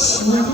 心的花，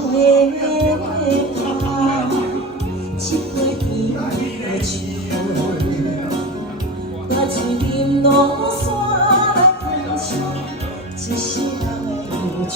一杯甜的酒，我醉饮落山分手，一世人的忧愁。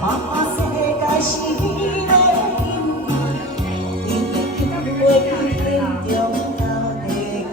看看世界是你的因缘，因为牵袂去天中到地久。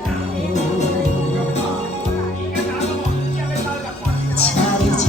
请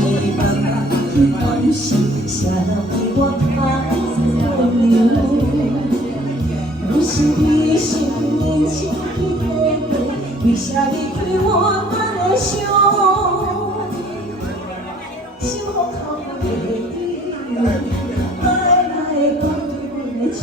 你慢慢去感受，谁人为我温柔？不是你心年轻去体会，为啥离开我难的伤？心雨透袂滴，来来放开阮的手。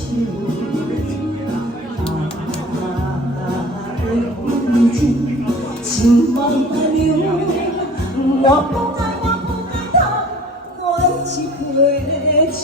爱情情慢慢流，我不该偷暖一杯酒。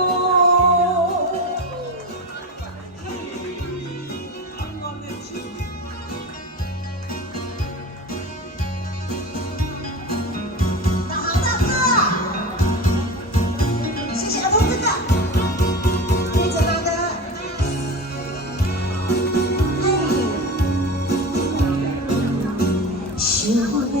想要喝一杯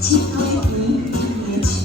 甜的酒，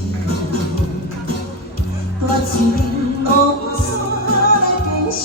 大醉饮落山变成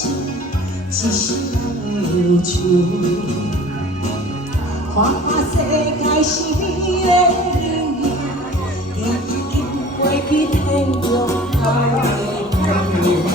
一世人的忧愁。看看世界是你的因缘，牵袂去天中到地久。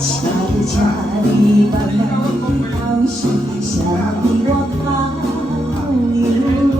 请你慢慢享受，谁为我温柔？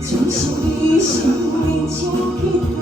就是你心年轻去体会，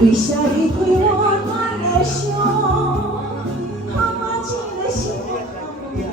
为啥离开我难的伤？喊我一个心的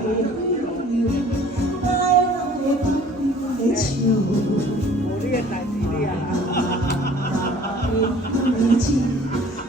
理由，来来放开阮的手。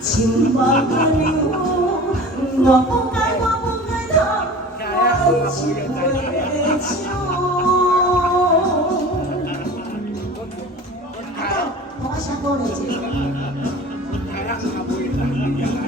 情慢慢流，我不该偷暖一杯酒。我想讲的是，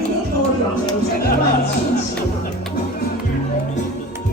你多用的这个乱讯息，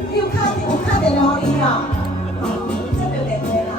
你有看电话你啊？这就对对啦。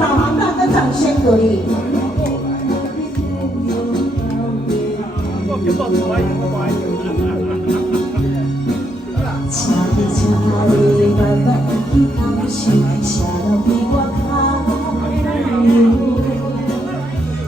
导航大哥掌声鼓励。请你慢慢去感受，谁人为我温柔？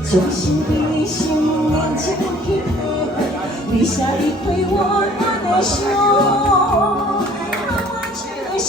就是你心年轻去体会，为啥离开我难的伤？我一个心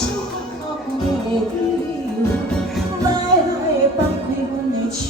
靠的理由，来来放开阮的手。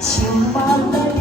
情慢慢流，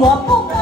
我不。